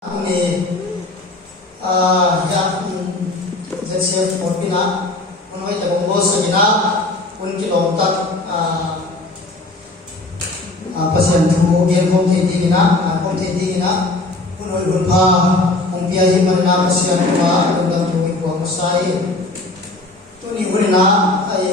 Ini ya ZCF Morpina unway tabong boss na un kilomtat pasien tu gen kom tedi na unway unpa umpiya himan na pasien pa undang tu ibu masai tu ni urina ay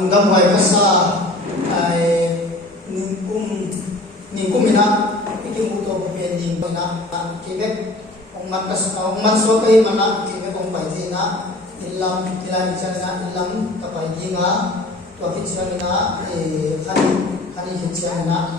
lungdam way kasa ay ningkum ina iking uto pending na kibek ongman so kay mana kibek ong paiti na ilam tilani chana ilam kapaiti nga to kitchen na hani kitchen na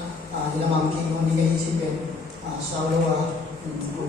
ilamang king oni kay isipen sawa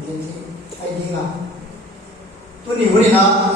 genti ID nga to ni huri na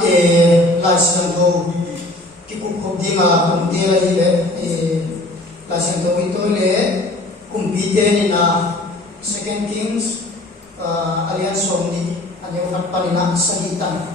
license to kikup dinga kumtira ile license to ito ile kumpite na Second Kings Alliance Somni anyo katpanina sagitan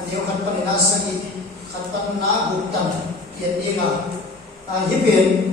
anyo katpanina sagit katpan na buktan yan nga hipin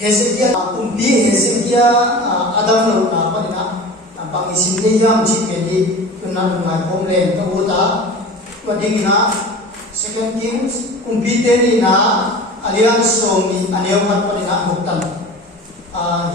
Hezekiah kumpi Hezekiah Adam lo na panina pangisim niya mjipedi tunan na komlen kabuta wading na Second Kings kumpite ni na Alliance Somni anyo katpanina buktan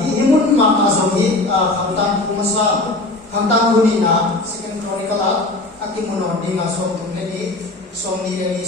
himun maka somni kantang kumasa kantang huni na Second Chronicle akimuno di nga somni leni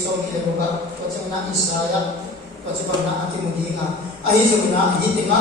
buka pacang na Isaya pacang na akimudi nga ahi somna hitinga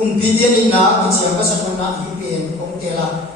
umpidian ina kiciapa sakuna hipien kongtela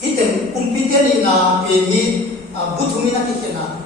hiten umpidian ina peni buthumina kikena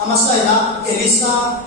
amasaya Elisa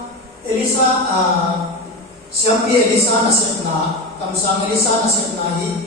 siampi Elisa nasekna kamsang Elisa nasekna hi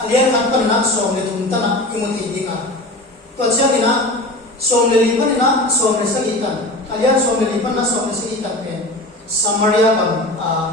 alian kanpan na somle tuntana imuti dinga to achagina somle lipan na somle sagitan alian somle lipan na somle sagitan pen Samaria kan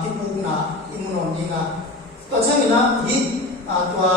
kipuna imunon dinga to achagina hi tua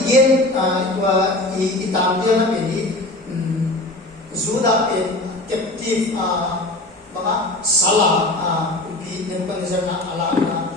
igen tua itam dia na peni Juda pen captive baka salah ubi Nebuchadnezzar na ala na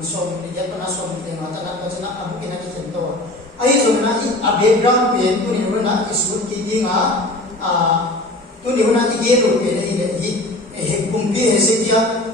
som diyan na som diyan na tanan ko na abu kina kito ay so na background pen tu ni na isud ki nga tu ni na igero pen hi kumpi Hezekiah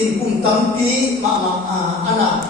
in kumtampi ana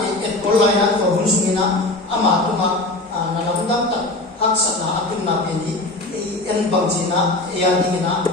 et kolay na ko bunsungina ama tuma nalamdam tak haksa na akin na pen yang bangcina yang dingina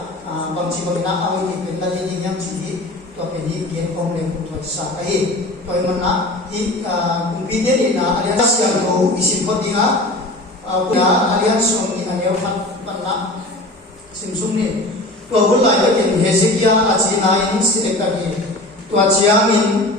bangci bagina awal ni penda jadi yang cibi to peni gen komplek to sakai to mana i kumpide ni na alias yang to isim podinga punya alias somni anyo panna simsum ni to hulai ya ken Hezekiah achina in silekari to achiamin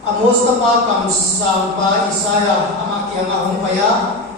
Amos tapa kam sampa Isaya amakyang ahumpaya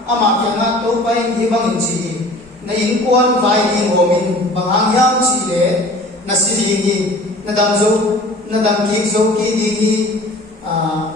amakyang to paing hibang inci na ingkuan vai ni homin bangangyam sile na siringi na damkik zo ki dingi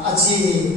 achi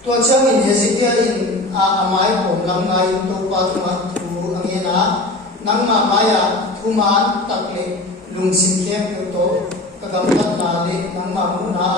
to chang in Hezekiah in amai ko langai to patuma tu angena nangma maya thuman takle lungsin khem to kagamtat na le nangma muna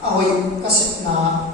ahoy kasit na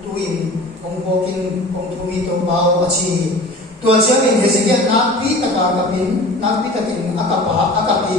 tuin kongbokin kongtumi to bawo achi tua chiang in Hezekiah nakpi takin akapi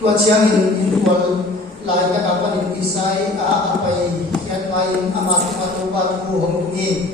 tua chiang in tual lai takapan in Isai apai yan main amati matupat ku hongtungi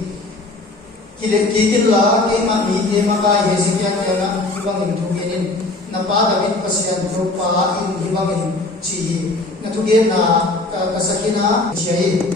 kikil la ke mami ke maka Hezekiah yang hibang in tuginin napa David pasian trupa in hibang in chi natugin na kasakina chiyai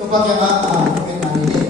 to pakya ini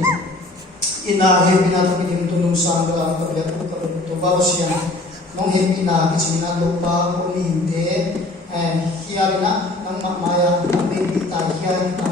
ina hepina to ni tunung sangla to ya to bawsian mong hepina kichina lupa ko hinde hiarina nang maya ambe ta hiarina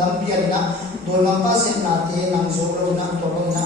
lampiarina dolma pasen nate nang zoro na to na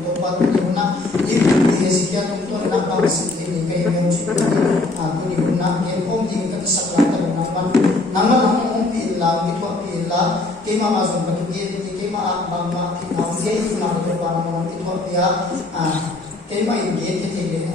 to pat na Hezekiah to na pasin ni kay memji ako ni na ken om ding ka sakla ta naman ang pila kay mama son patugin kay maakbang kay na ko pa mo ito kaya kay maingit kay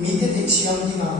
mi te te siam dinga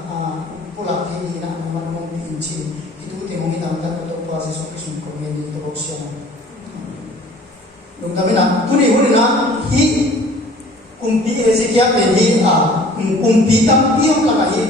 pula te ni na man mong pin chi itu te mong idam ta to pa se so kisum ko me ni to siam dum tamina tuni hunina hi kumpi Hezekiah pe ni kumpi tam piom la hi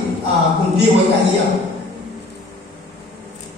kumpi hoi ka hi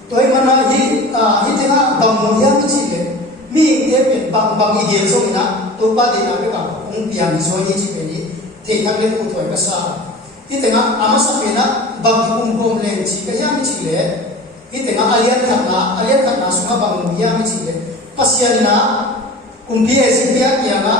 toy mana hi te nga bang mo ya chi le mi te pe bang ideal so ina to pa de na pe ka kumpi an so hi chi pe ni te khang le ku thoi ka sa hi te nga ama sa pe na bang kum kum le chi ka ya mi chi le hi te nga alian khat na sunga bang mo ya mi chi le pasian na kumpi Hezekiah kia nga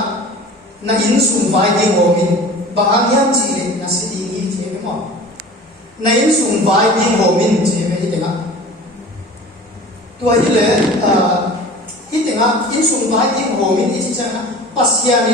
na in sum vai de homin bang yang chi le na si di hi che me mo na in sum vai de homin che me hi te nga tua hi le hi te nga in sum vai de homin hi chi cha na pasian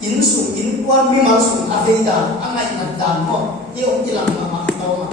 in sum in kwan mi mal sum a ve da angai na dan mo hi ong ti lang ma taw ma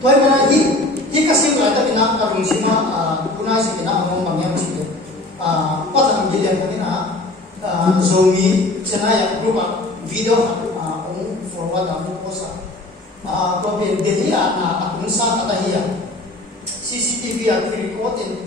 tua mana hi ka sim la ta bina ka rung sima kunai si bina among mang yang chi le patang gilen kanina zomi cenaya grupa video ong forward amu posa probe delia na akung sa katahia CCTV at recording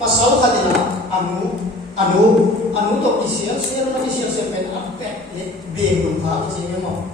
pasal kadina anu to kisiya siya na kisiya sepen aspect le beng ha kisiya mo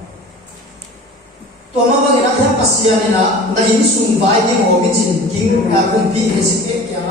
to ma ba ina pasiya nila na insum vai de hobi chin king kumpi hesike kya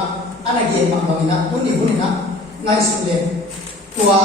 anagi ma bangina tuni hunina nai sunle tua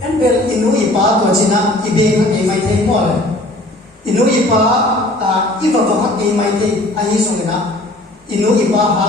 enbel inu ipa to china ibe ka ke mai thei mol inu ipa iba ba ke mai thei ahi sungina inu ipa ha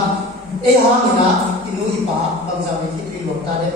ina inu ipa bangza me ki lo ta de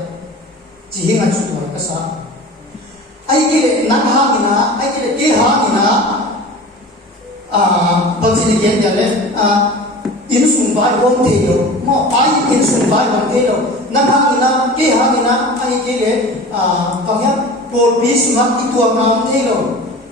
chi hinga chu to ka sa ai ke na ha ina ai ke ina bangzi ne gen dale in sum vai hom the lo mo ai in sum vai hom the lo na ha ina ai ke le pangya por pi suma ti tua nam the lo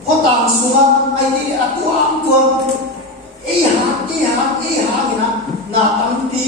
ko tam suma ai ke atuam tuam ha ina na tam ti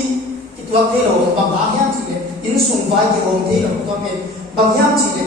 ti tua the lo ba ba ya chi le in sum vai ke hom the lo to me ba ya chi le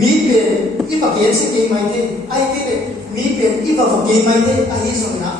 mi pe i pa ke se ke mai the ai ke le mi pe i pa ke mai the ai so na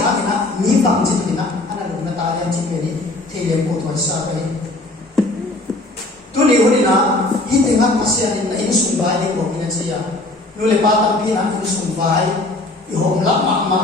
ha ina mi bang chi ina ana lu na ta ya chi pe ni the le ko to sa pe tu ni hu na hi te nga pasya ni na in sum vai ni ko ina chi ya nu le pa ta pi na in sum vai i hom la ma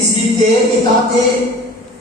izite itate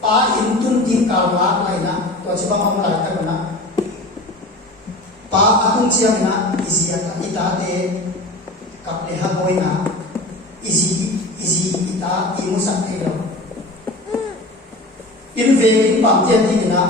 pa in tun tin ka ma lai na to chi ba ma la ta na pa akung chiang na iziata itate kap le ha hoi na izi ita imusak thelo in ve in bang tian ti na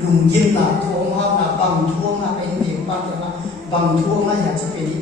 lungim na thong ha na bang thuang na pen ti pa na bang thuang na ya chi pe ni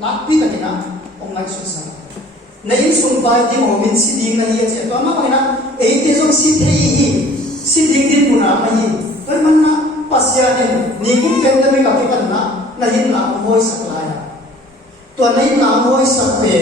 na pi ta na ong lai su sa na in sum bai ti ho min si ding na hi che to ma na ei te jong si thei hi si ding din mu na ma hi to man na pasya ni kum pen da me ka pe na na hin na hoi sak la ya to nei na hoi sak pe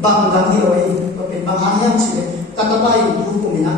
bang dang hi roi to pe bang ha yang chi le ta ta bai du ku mi na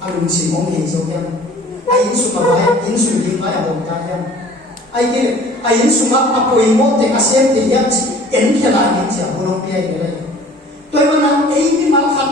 alung si mong he so ya ai in sum bai in sum ding bai hom ta ya ai in sum a poi mo te ka sem te ya chi en khela ni cha bolong pi ai le to mana ei mi mal khat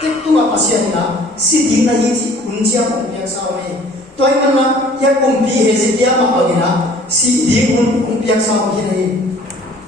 tek tu ma pasya na si ding na hi chi kun chia mong ya sa mai to mana ya kum pi he je ya ma ba na si ding kun pi sa ma hi nei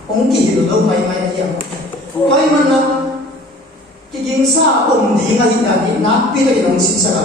ong ki hi lo mai ya toy man na ki ging sa di nga hi na ni na pi ri nang sin sa ka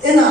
ena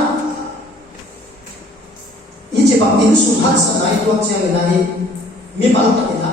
ichi ba in su hat sa nai to chiang na hi mi mal ta ina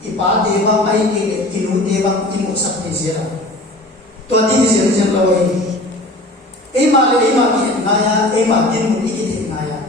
ipa deva ai ke inu deva imu sak te jera to di ni jen jen lo ei ma ki na ya ei ma din mu i ti na ya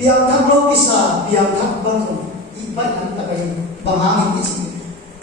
piang thak lo kisa piang thak bang ipa nan ta kai bang ti chi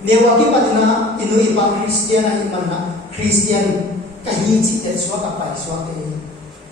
newa ki patina inu ipa Christian ai man na Christian ka hi chi te swa ka pai swa ke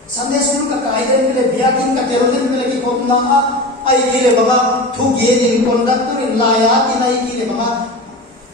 Sunday school ka kai den le biakin ka terolen le ki ko na ai ki le baba thu ge ni conductor in la ya ti nai ki le baba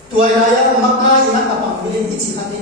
tuai la ya ma ka ina ka pang le ti chi ka ke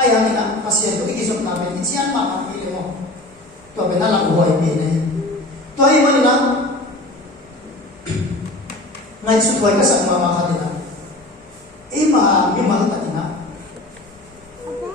ayang ina pasien to ikisok namin isian makapili mo to benalang buhay pinay to ay mo na ngay sutuay ka sa mama kanina mimang tatina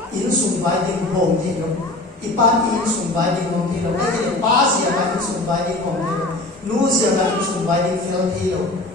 in sumbay din hong tilo ipan in sumbay din hong tilo ay pasi ang in sumbay din hong tilo nusi ang in sumbay din fil tilo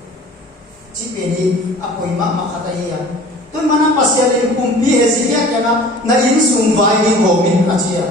cipeni ako'y makatahiyan to'y mana pasya din kumpi hesiya kaya na in sumbay din hong tilo siya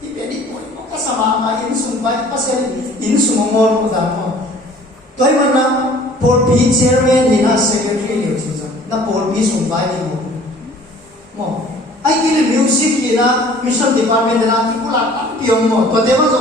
cipeni po mo kasama na in sumbay pasya in sumumor mo damo to'y mana for P chairman hina secretary na for P sumbay din hong mo ay kili music hina mission department na tipula kampiyon mo to diba so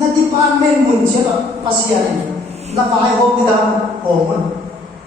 na department mun siya pasyan na pahay ho bidang homon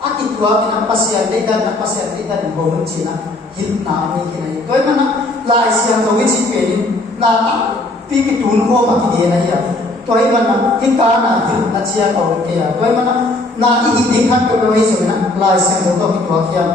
at itwa kina pasyan na pasyan na homon siya hil na amin kinay to ay mana la isyan to which ipelin na pikitun ko makigyan na iya to ay mana hika na hil na siya ko kaya to ay mana na iidikan ko ko iso na la isyan to kitwa kaya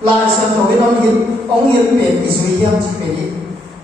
la isyan to winon hil ong hil pe isuyang chipeli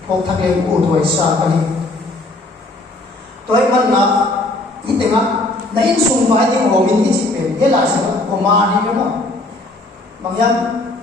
ko thakle ko to ay sa kali to ay mana itenga na in sumpah ni homin ni chipel hela sa ko mani mo mangyam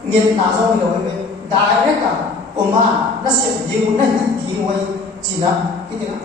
ngin na so lo be direct ka o ma na se di mo na hi wai china itenga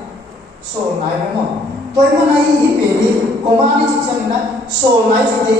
so nai mo to ay mana hi pe ni ko mani chichang na so nai chi de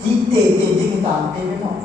hi te ding ta pe mo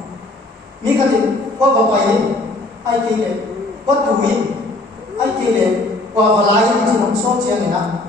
mi ka din wa ba pai ai ke le wa tu wi ai ke le wa ba lai ni so so chiang na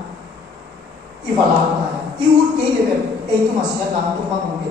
iwala ka iut ke le e tu masia lang tu mang be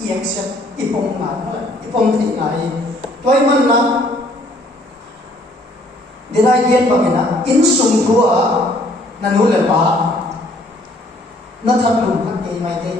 i accept ipong na ipong thi ngai toy man na dinai yen bangena in sum thua na nu le pa na thap lu ka ke mai te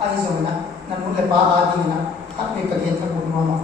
ai zo na nu le pa a di na thap me ka gen thap lu ma ma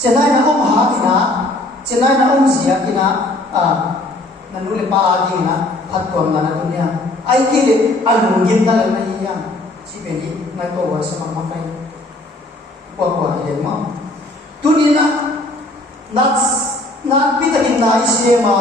chenai na om ha ina chenai na om sia ina na nu le pa a di na hat ko na na dunia ai kile alungin na lang na iyan si Benny na to sa mga kay kwa yan mo tunina na pitagin na isye ma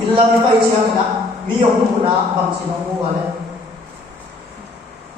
ilang pa isya na miyong muna bang sinunguhan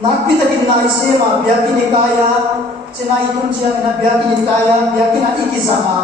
na pitagin na isye ma biyakin ni kaya sinay itun siya na biyakin ni kaya biyakin na ikisama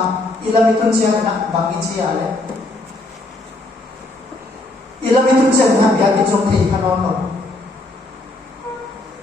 ilang itun siya na bangit siya ilam itu jangan biakin sumri kanono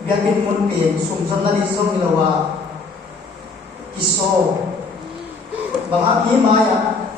biakin munpin sumsan na disong ilawa iso banga himaya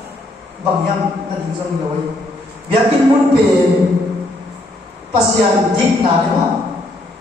bangyam na disong ilawa biakin munpin pasyan dik na lewa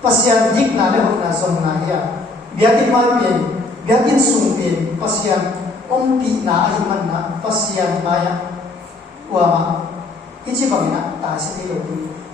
pasyan dik na lewa na song na hiya biakin malpin biakin sumpin pasyan ompi na ahiman na pasyan maya wama ichi bangina ta se ni lo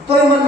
toy man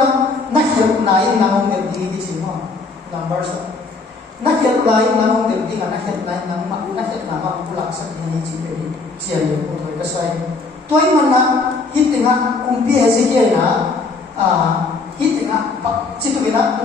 na help na in na ngom de di chi mo numbers na help na in na ngom de di na help na na help na ma pulak sa ni chi de chi ay ko toy ka sai toy man na hitinga kumpi hesi ke na hitinga chi tu bina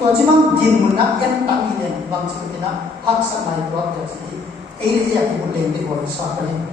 to chi mang din mun na yan ta ni den bang chi bina hak sa mai ko ta chi ai ya ki bulen de ko sa ka ni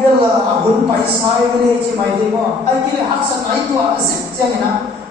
ibel abun paisa ibel chi mai de mo ai kile hak sa nai to azit chang na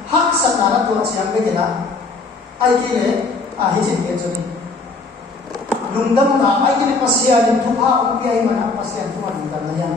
hak sa na to chiang be na ai kile hi chen ke choni lungdam na ai kile pasya din thu pha ong pi ai mana pasya thu an dam na yan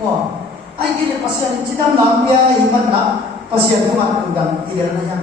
mo ai kile pasya din chidam na pi ai man na pasya thu an lungdam idel na yan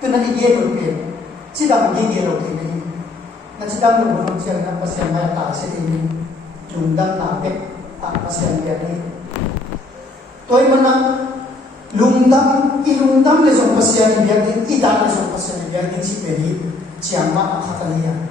tu na ni ye lo pe chidam ye lo ke ni na chidam lo mo chiang na pasya ma ta se ni lungdam na pe pasyan biya ni toy mana lungdam le so pasyan biya ni ida le so pasyan biya ni chi pe ni chiang ma khatania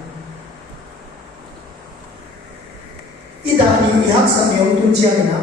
ida ni ihak sa mi tun chiang na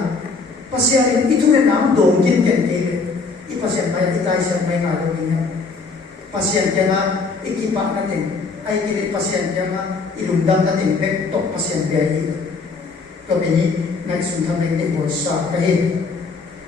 pasyan itu ne nam dong kin ken ke i pasyan mai ita isa mai na lo ni pasyan ke na ikipak na tin ai kile pasyan ke na ilungdam na tin back tok pasyan biya niก็เป็นนี้ในสุนทรในเด็กบทสอบกันเอง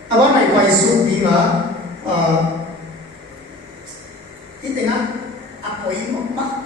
เอาว่าในไปสุดีมาที่แต่งอ่ะ apoy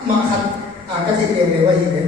mà khát cái gì đều vậy vậy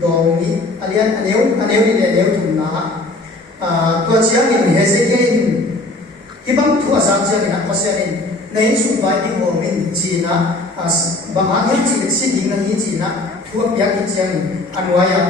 đồ mi alian aneu đi để thùng na tua chiang in Hezekiah hi bang thu asam chiang in pasian nei su vai đi hồ min chi na bang hi chi si ding na hi chi na thu pyak hi chiang anwaya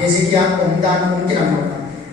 Hezekiah dan kiram ma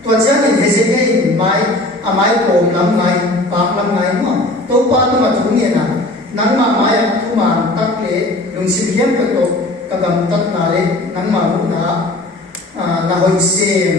tua chiang in Hezekiah mai amai kom lam ngai pak lam ngai mo to pa to ma thu nge na nang ma mai thu ma tak le lung sim hiam ka to ka gam tak na le nang ma bu na hoi sem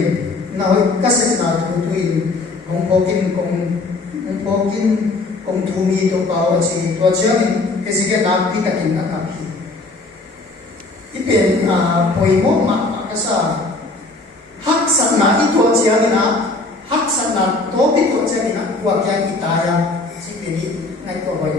na hoi kaset na thu tuin hong pokin kong thu mi to pa chi to chiang in Hezekiah na pi takin na ka pi ipen poimo ma ka sa hak sat na I to chiang ina hak sat na to pi to chiang ina wa kya itaya chi pe ni ngai to hoi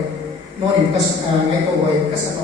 no ni kas ngai to hoi kas no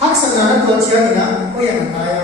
hak sat na to chiang ina ko ya na taya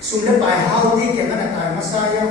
sum le pai hau ti ke na ta masaya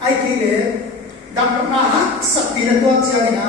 ai ki le dak na hak sat pi na to chiang ina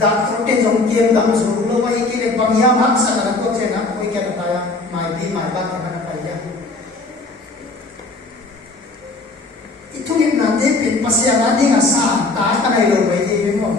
dak protein jong kiem dam zu lo wai ki le bang ya hak sat na to chiang na ko ke na taya mai bi mai ba ka na pa ya itu yang nanti pin pasya nanti ngasa ta ka nai lo wai ji mo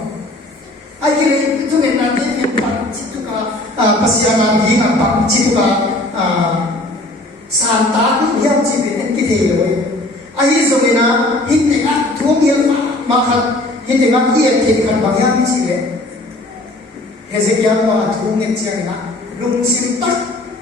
ai ki le itu yang nanti pin pan situ ka pasya nanti ang pang situ ka santa ni yang chi bin ki de lo ai zongina hintinga thungil ma khat hintinga hi ke kan bang yang chi le Hezekiah ma thungin chiang na lung sim tak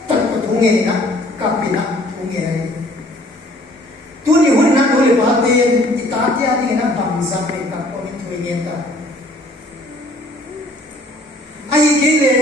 tak ko thungin na kapina thungin tu ni hun na dole ba te itatia ni na bang za pe ka ko ni thungin ta ai ke le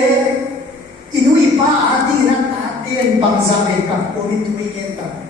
inui pa ati na ta te bang za pe ka ko ni thungin ta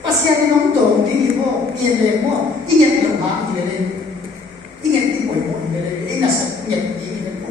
pasya ni nong to di mo ien le mo inget lo ha di le inget di mo le ina sa inget di le mo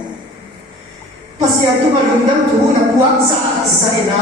pasya tu ba lundam tu na buang sa ina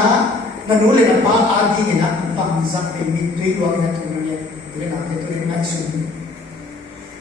na nule na pa adi ina bang za pe mi tui lo na tu le le na te tu na su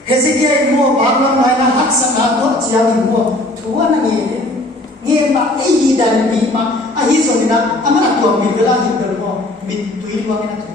Hezekiah mo ba lam lai na hak sa na to chiang mo tu na nge ma ai dan mi ma ai so na amana to mi vela hi del mo mi tui lo na tu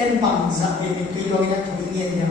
en bang za be mi tui lo na tu ngien ya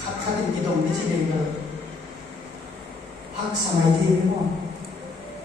khat khat ki dong ni chi de ga hak samai de mo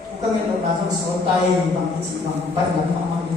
tu ka ngen lo na jong so tai bang chi bang ba na ma ma ni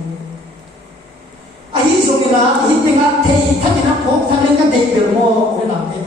ai so ni na hi te nga the tha ni na phok tha le ka de be mo ve na te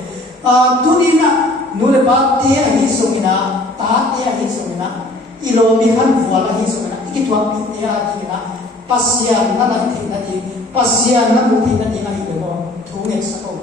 tu ni na nu le ba te ai so ni na ta te ai so ni na I lo mi khan vo la hi so ni na ki thwa pi te a ki na pasyan na lang thi na di pasyan na mu thi na di na hi mo thu ne sa ko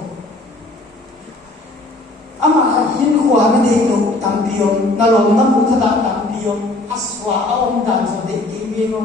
ama hin khwa na de no tam piom na lo na mu tha da tam piom aswa aom dan so de ki mi no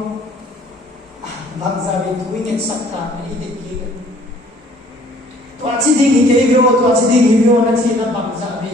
bang za be thu ne sak ka ni de ki to a chi de ki ke vi to a chi de ki vi na chi na bang za be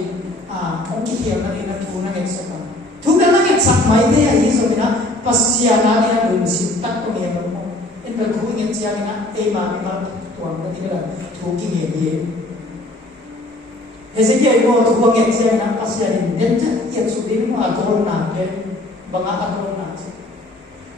ong ki hiam na ni na thu na ne sa ka thu na ne sak mai de ai so ni na pasya na ni na lun sim tak ko ne mo en ba thu nge chia ni na e ma mi ba tuang na ti la thu ki nge bi Hezekiah mo thu nge chia na pasya ni den ta ye su bi mo adon na ke banga adon na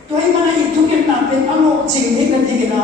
to ai mana I thu ke na pe alo ching ni na ti na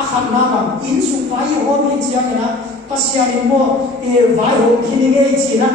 a kham na ma in su pa ye ho mi chia na pasya ni mo e vai ho ki ni ge chi na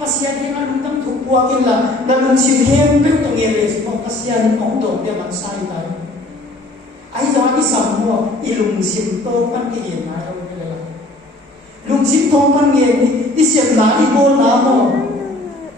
pasya ni na lung tam thu kwa ke la na lung sim hem pe to nge le mo pasya ni ong do de man sai ta ai do ni sam mo I lung sim to pan ki ye na ro ke la lung sim to pan nge ni I sim na I bo na mo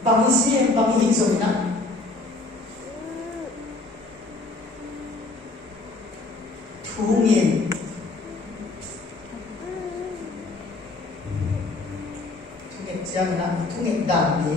bang I sim bang I so na thu nge chiang na thu nge dan ni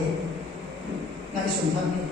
na sum thang ni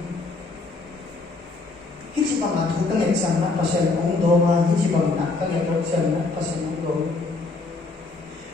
hi chi bang na thu ka nge chiang na pasal ong do ma hi chi bang na ka nge ro chiang na pasal ong do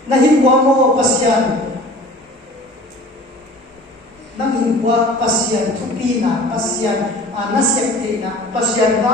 na hin kwa mo pasyan na hin kwa pasyan thu pi na pasyan na sek te na pasyan wa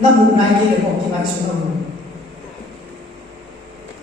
na mu na ni le mo ki na su no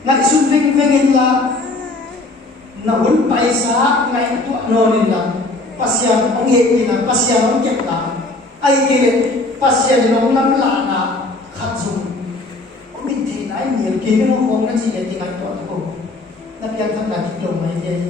na su veng veng la na un paisa ngai tu no ni la pasien ông hệ thì là pasien ông kẹp là ai kia pasien ông lắm lạ là khát dùng ông biết thì nãy nhiều kia nó không nó chỉ để tiếng Anh thôi không nó biết thằng là kích động này vậy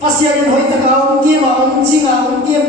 pasien hỏi tất cả ông kia mà ông chỉ là ông kia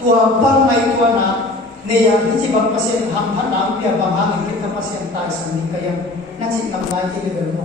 tua băng này tua na này ya chỉ bằng pasien ham phát nào bây bằng ham cái cái pasien tai sang đi cái nó chỉ nằm lại cái level đó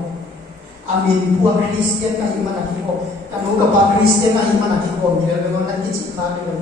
amin buat Christian kah iman aku ko kanu ka Christian kah iman aku ko bila memang nanti cikar dia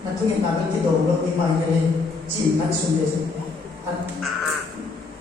nanti kita nak kita dulu iman dia chỉ nak sunde se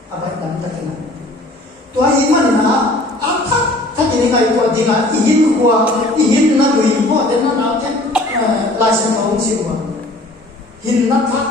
apa dan tak kena tua iman na apa tak jadi ngai tua dinga ihin kuah ihin na lui po dan na nak lai sen mau siwa hin na tak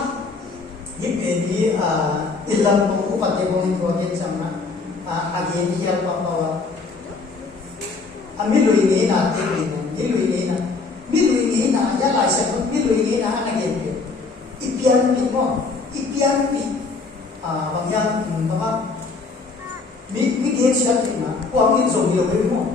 ini ilam mau upate mau tua ke sama again here papawa amilui ni na milui ni na ya lai sa milui ni na again ipian pi bang yang baba mi ge cha ti na ko mi zo mi lo mo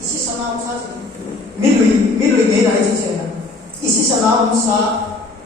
isi sana sa milui ni na chi cha na isi sana sa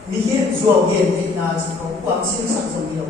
mi ge zo ge ni na chi ko sin sa zo mi lo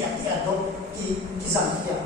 ya do ki sang kia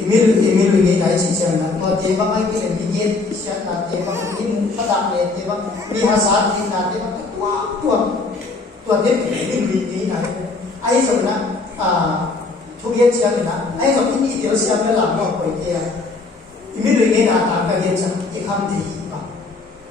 email ini nai chi chen na ma te ba mai ki le ni sha na te ba ni mu pa da le te ba ni ha sa ni na te ba tua te ni na ai so na thu ye chia ni na ai so ni dio sia me la mo ko ke ya email ini na ta ka ye cha e kham thi ba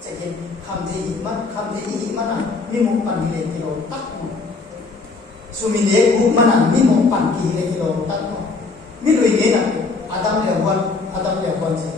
cha ke kham thi ma na ni mu pan ni le ki lo tak mo sumine ku ma na ni mu pan ki le ki lo tak mo milui ni na Adam le wan se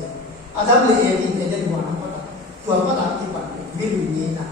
Adam le ye ni le dua na kota tua pa da ki pa milui ni na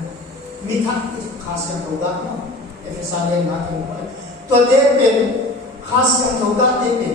mi thak khas yang to ga no efesa le na ko to de pe khas yang to ga de pe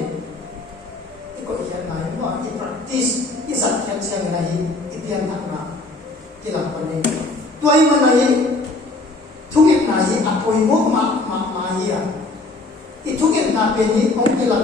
ko hian na no i practice i sat khan chang na hi i pian thak na ki la pa ne tuai ma na hi thungit na hi apoi mo ma hi ya i thungit na pe ni ong ki la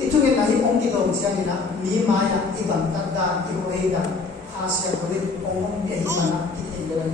itu kita ni orang kita usia ni nak ni maya iban tanda ibu eda hasil kulit orang dia mana kita jalan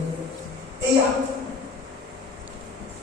iya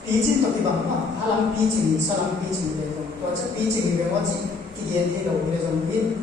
pijin tu kita mana halam pijin salam pijin itu tu aja pijin ni memang kita ni dah boleh sambil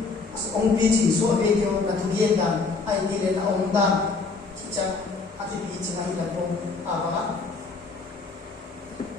orang pijin so video nak tujuan dan ai ni le orang dan kita hati pijin lagi dah pun apa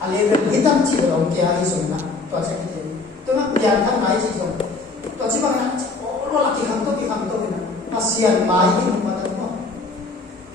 alih hitam cik orang kia isu nak tu aja kita tu nak biar kan mai sih tu. Tu aja bang nak orang laki ham tu ni. Pasien mai ni mana tu?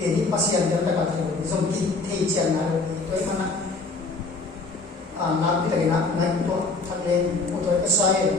Jadi pasien dia tak kata zom kita cian ada. Tu mana? Nak kita kena naik tu thale tu saya.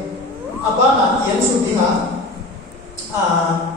Apa nak yang sudah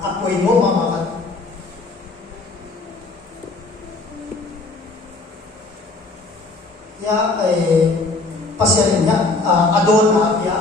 apa imo mama kan? Ya pasiennya adon na ya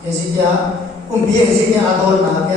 Hezekia Hezekia adon na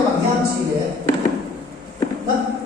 pangyam chile na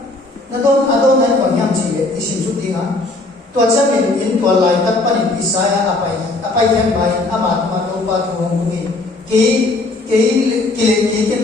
adon na pangyam chile isim su dinga to cha min in to lai tak panin Isaya apai yang bai amat ma to pa thong ngi ke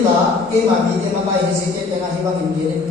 la ke ma bi de ma bai Hezekia ke na hi bang in ge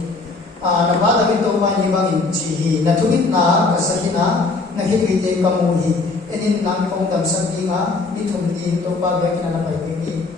na ba da to ba ni bang in chi na thukit na kasahina na hi wi te kamu hi enin nam kong dam sakti nga ni thum ni to pa ga kina na pai ni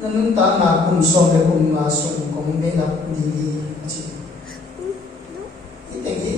nanun ta na kum som le kum nga sum kong be la ni chi ite gi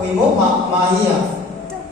oi mo ma hi ya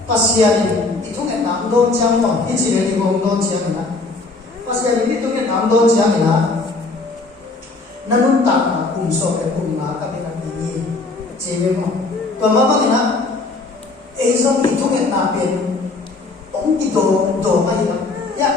pasian itu nge nam do chang mo hi chi le ni bom do chang na pasian ni tu nge nam do chang na nanun ta na kum som le kum nga ka be la ni che me mo to ma ba na ei som itu nge na pen ông đi đồ hay là ya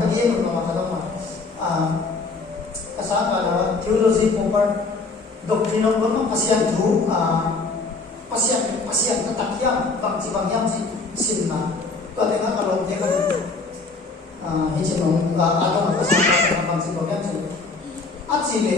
cái gì mà kata mah kasar kalau theology proper doctrine of God pasien tu pasien tetap yang sinna kalau dia kan hijau atau pasien bangsi bangsiam sih acile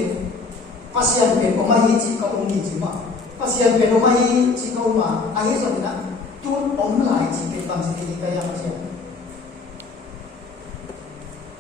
pasien pe omai kau ungi cuma pasien pe omai kau ma akhir sebenarnya tuan online jika bangsa ini kaya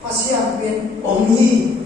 pasien pen omhi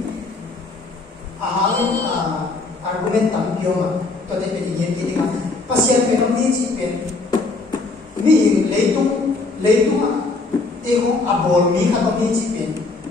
ahal argument tam pioma to de pe yen ki dinga pasien pe nom ni chi pen mi hing leitung te ko abol mi kha to ni chi pen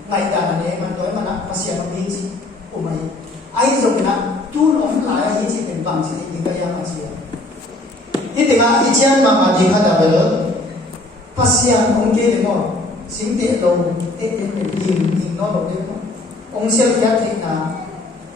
ngai da ne man toy mana pasien nom ni chi umai ai zo na tu nom la ya chi pen bang chi ni ka ya ma chi itinga ichian ma ma di kha da ba pasien ong ke de mo sim te lo e yin no lo de mo ong sel kya thik na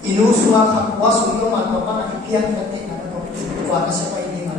inu suwa kha wa su yo ma to pa na ipian ka te na to wa na sa pai ni ma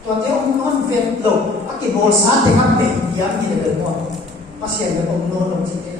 to te ong non vet lo a ki bol sa te ka pe ya ni de mo pasien de ong no lo chi te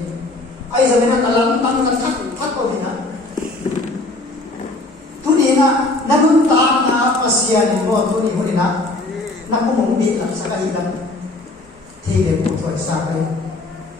ai sa na alam tang na thak ko ni na tu ni na na dun ta na pasien mo tu ni ho ni na na ko mong bi la sa ka ilang thế để một tuổi xa đây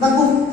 na cũng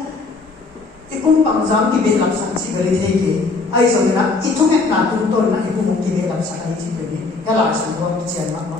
ikum bằng giám cái việc làm sáng chỉ về thế kì ai rồi na ít thông hết là chúng tôi na ikum mong cái việc làm sáng ấy chỉ về cái là sản phẩm tiền mà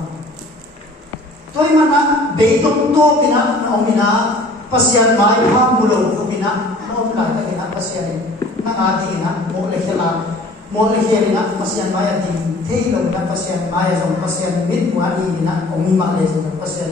tôi mà na bê tông to pina ông pina pasian mai ha mulo ko pina ông lại cái na pasian na adi na mo le khela na pasian mai adi thế lo na pasian mai rồi pasian mit mo adi na ông ma le rồi pasian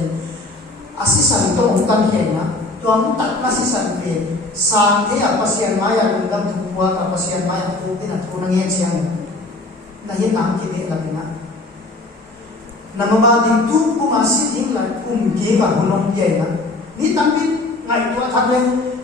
asisan to ong tan he na to ang tak asisan pe sang the apasian maya lungdam thua ka apasian maya ko tin athu nang ye chiang na hin nam ki de la na namama di tu ku ma si ding la kum ge ga hulong ye na ni tam bi ngai to thak le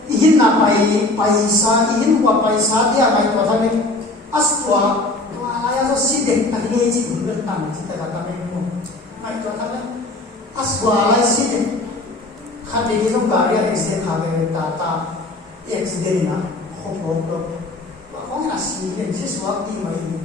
hin na paisa hin wa paisa dia ngai to thak le aswa to ala ya so si de ta ni chi bu ta ma chi ta ka me mo ngai to thak le aswa ala si de khát đi cái giống gà đi accident khá về ta accident na không có không là gì nên chỉ số đi mà đi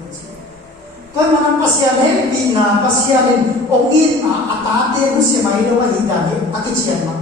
tôi mà năm pasien hết bị na pasien ông in ta te nó sẽ máy đâu mà hiện đại à cái chuyện mà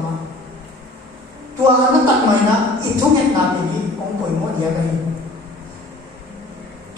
tua nó tặng mày na ít thông hết na thì ông tuổi mỗi dia cái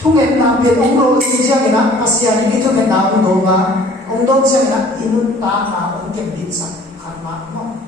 thông hết na biết ông đâu đi chơi cái na pasien đi thông hết na ông đâu mà ông đâu chơi na inun ta na ông kẹp đi sang khát mà không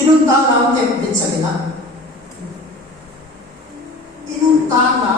inun ta na ke bin sagina inun ta na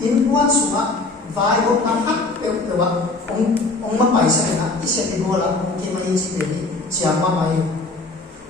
in buat sunga vai ho na hak pe wa ong ma pai sagina ise di bola ong ke mai chi pe ni chiama mai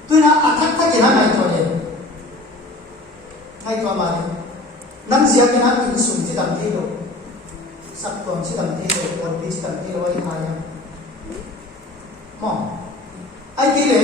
tu na athak ta ke na mai to le mai to ma nam zia ke na in sum ti dam ti lo sap kon chi dam ti lo or bi chi dam ti lo ai ha ya mo ai ke le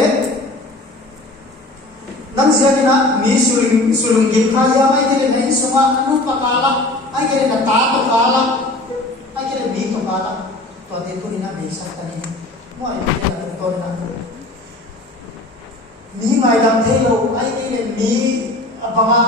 nang siya na mi sulung kaya ay kaya na isuma ano pakala ay kaya na tato kala ay kaya mi to kala to dito ni na bisa tani mo ay kaya na to na mi ngai dam thelo ay kaya mi apanga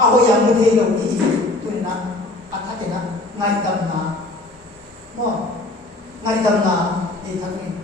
ahoyang mo thelo ni to na athate na ngai dam na mo ngai dam na e thani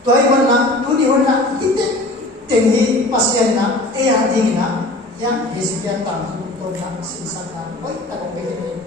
to ay man na to di na ite tenhi pasien na e ading na yang hesipian tam to na sinsan na oi ta ko pe ni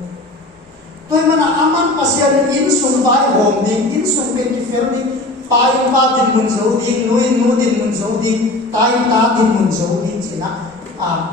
toy mana aman pasien in sun bai hom ding in sun pe ki fer ding pai pa din mun zo ding nu din mun zo ding tai ta din mun zo ding china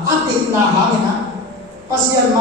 ati na ha ni na pasien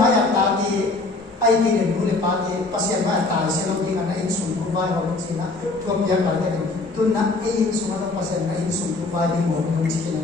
maya ta di ai ki le nu le pa di pasien maya ta se lo ding na in sun ku bai hom china to pya ka le tu na e in sun na pasien na in sun ku bai di mo mun china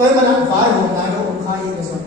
toy mana bai hom na lo om khai le so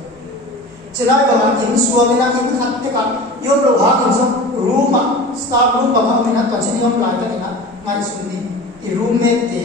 china ba in suwa na in khat te ka yom lo ha in so room star room ba ma na to chini yom la ta na ngai sun ni I roommate te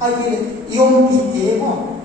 ai ki yom pi te mo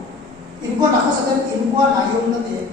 in ko na kha sa in ko na yom na te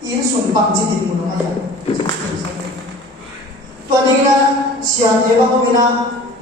in sun bang chi din mo na ya to ni na sia te ba ko bina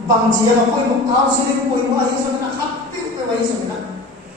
bang chi ya ko mo ka si ni ko mo ai so na khat pi ko ba so na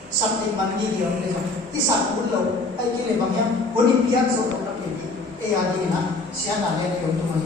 something man ni di on le so ti sa ku lo ai ki le bang ya ko ni pian so na ke ni e ya di na sia na le yo to mai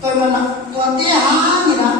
to ma na to te ha ni na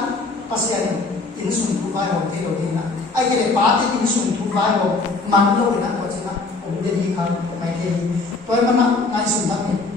pasien in sun tu vai ho te lo ni na ai ki le pa te in sun tu vai ho man lo na ko chi na om de di kha mai ke ni to ma na ngai sun ta ni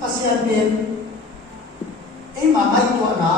pasien ben e ma mai to na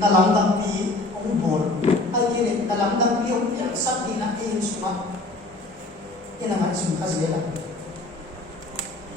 lam dam yang sabdi na in suma ina ngai sum khazela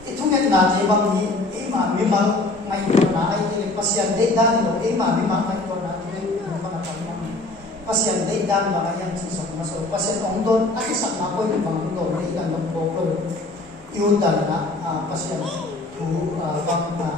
ithunget na je bang ni ema mimal ngai na ai ile pasian dei dan lo ema mimal ngai ko na ile mana kan pasian dei dan ba yang chi sok na so pasian ong don ai sak na ko ni bang do ni dan lo ko yun dan na pasian tu bang na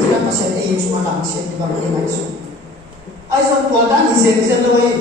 sila pasian ai suma na sian di bang ni ngai so ai so tua dan ni sen lo ai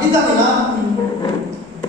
ni da na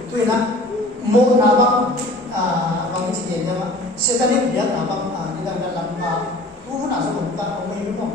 tu na mo na bang bang chi ge na setani dia na bang ni da na lam tu na so ta o mai no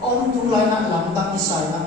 on tu lai na lam ta ki sai na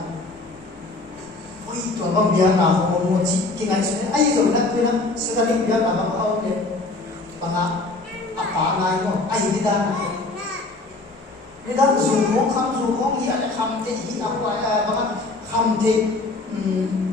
oi tu bang dia na ho mo chi ki ngai so ai so na tu na setani dia na bang au le bang apa ngai no ai di da na ni da zu ko hi ala kham te hi apa bang kham te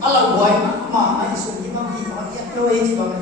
ala wai ma ai so ni bang hi ma ya lo ai chi bang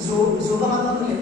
zu bang ta le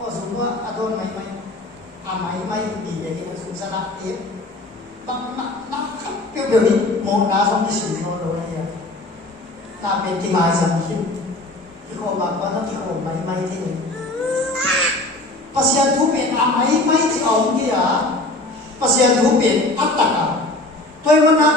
o zu wa adon mai mai bi ye ki su sa na e bang na khap pe ni mo na song ki si no lo ya ta pe ki mai sa ki ko ba ba na ki ko mai ti ni pasian thu pe mai ti ong ki ya pasian thu pe ataka toy mana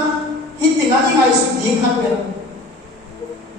hitinga ingai su di khan pe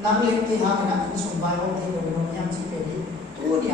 nang le ki ha na su bai ho ti lo nyam chi pe ni tu ni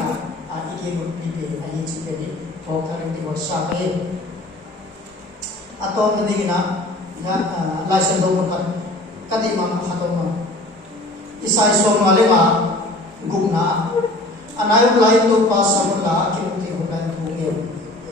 iki mu pi pe ai chi pe ni pho kha ti ho sa pe ato na di na lai san do mo khan ka di ma kha to ma isai som ma le ma gum na anayo lai to pa sam la ki mu ti ho lai tu nge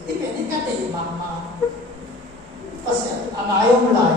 ti pe ni ka te ma pasian anayo lai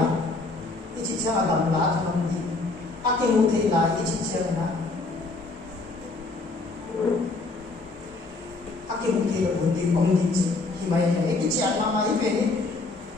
ichi cha adam la thon di ati mu thi la ichi cha na ati mu thi la bundi ong di chi hi mai he ki cha ma mai pe ni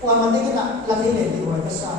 wa ma de na la thi le di wa ka sa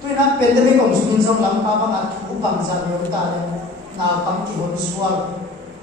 tu na pandemic om sunin song lam ka ba nga thu bang sa yo ta le na pang ki hon swal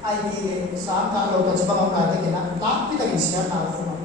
ai ti le sa ka lo ka cha ba ka de na ta pi ta ki sia ta fu ma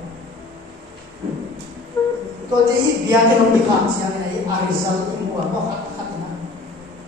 to te hi bia ke no ni kha sia na ai a result ki mu wa ha na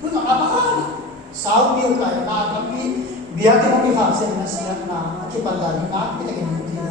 tu na ba ha sao bi ka na ka bi bia ke no ni kha sia na sia na ki pa da ni na pi ta ki ni ti na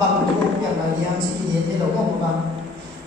bang tu ya na yang chi ye te lo mo ba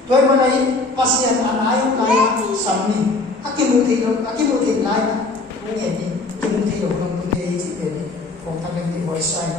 toy ma nai pasian anai lai samni akimu thi lai na ni ni kimu thi lo no tu te chi pe ni ko ta le ni voice sai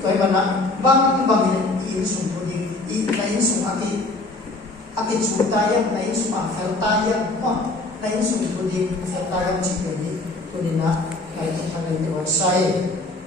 toy ma na bang ni in sum pu di I lai sum aki chu ta ya lai sum a fel ta ya ma lai sum pu di fel ta ya chi pe ni tu ni na lai ta le ni voice sai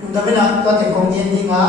unda me na to te kong yen ni nga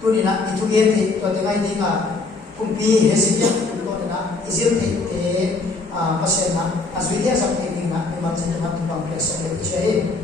tu ni na itu ge thi to te ngai ni nga kumpi hesitia to na izil thi te pasena aswidia sak thi na emergency na tu bang place le che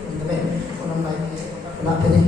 unda me onam lai na pe ni